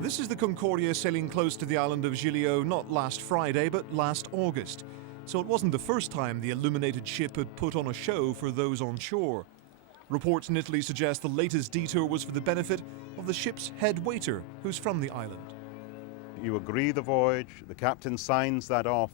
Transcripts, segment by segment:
This is the Concordia sailing close to the island of Giglio not last Friday, but last August. So it wasn't the first time the illuminated ship had put on a show for those on shore. Reports in Italy suggest the latest detour was for the benefit of the ship's head waiter, who's from the island. You agree the voyage, the captain signs that off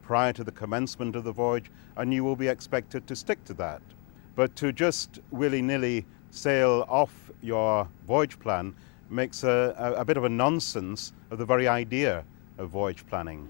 prior to the commencement of the voyage, and you will be expected to stick to that. But to just willy-nilly sail off your voyage plan makes a bit of a nonsense of the very idea of voyage planning.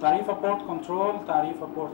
Tarifa port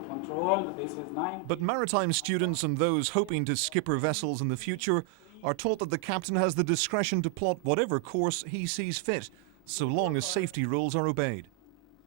control, this is 9. But maritime students and those hoping to skipper vessels in the future are taught that the captain has the discretion to plot whatever course he sees fit, so long as safety rules are obeyed.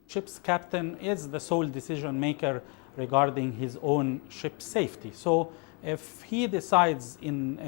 Ship's captain is the sole decision maker regarding his own ship's safety. So if he decides in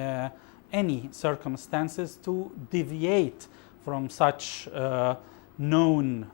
any circumstances to deviate from such known,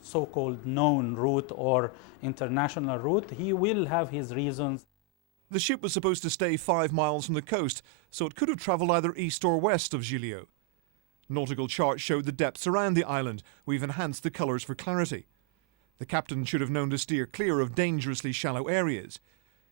so-called known route or international route, he will have his reasons. The ship was supposed to stay 5 miles from the coast, so it could have travelled either east or west of Giglio. Nautical charts showed the depths around the island. We've enhanced the colours for clarity. The captain should have known to steer clear of dangerously shallow areas.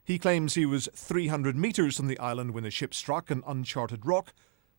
He claims he was 300 metres from the island when the ship struck an uncharted rock.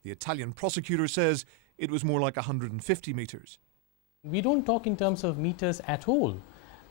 The Italian prosecutor says it was more like 150 metres. We don't talk in terms of meters at all.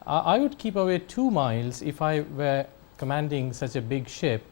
I would keep away 2 miles if I were commanding such a big ship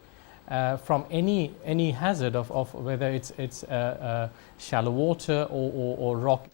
from any hazard of whether it's shallow water or rock.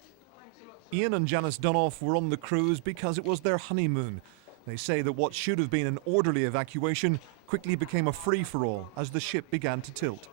Ian and Janice Donoff were on the cruise because it was their honeymoon. They say that what should have been an orderly evacuation quickly became a free-for-all as the ship began to tilt.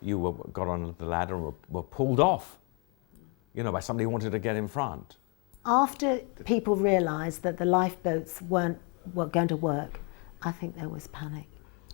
You got on the ladder and were pulled off, you know, by somebody who wanted to get in front. After people realised that the lifeboats were going to work, I think there was panic.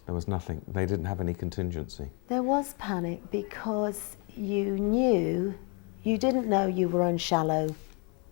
There was nothing. They didn't have any contingency. There was panic because you didn't know you were on shallow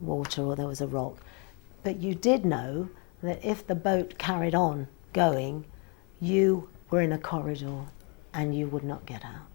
water or there was a rock, but you did know that if the boat carried on going, you were in a corridor and you would not get out.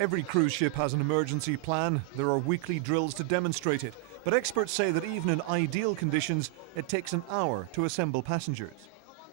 Every cruise ship has an emergency plan. There are weekly drills to demonstrate it, but experts say that even in ideal conditions, it takes an hour to assemble passengers.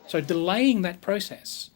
So delaying that process,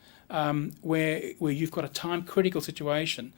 where you've got a time-critical situation,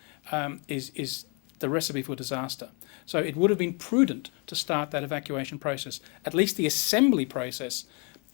is the recipe for disaster. So it would have been prudent to start that evacuation process, at least the assembly process,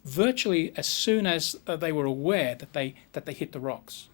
virtually as soon as they were aware that they hit the rocks.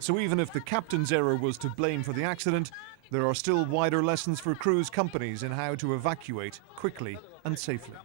So even if the captain's error was to blame for the accident, there are still wider lessons for cruise companies in how to evacuate quickly and safely.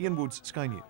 Ian Woods, Sky News.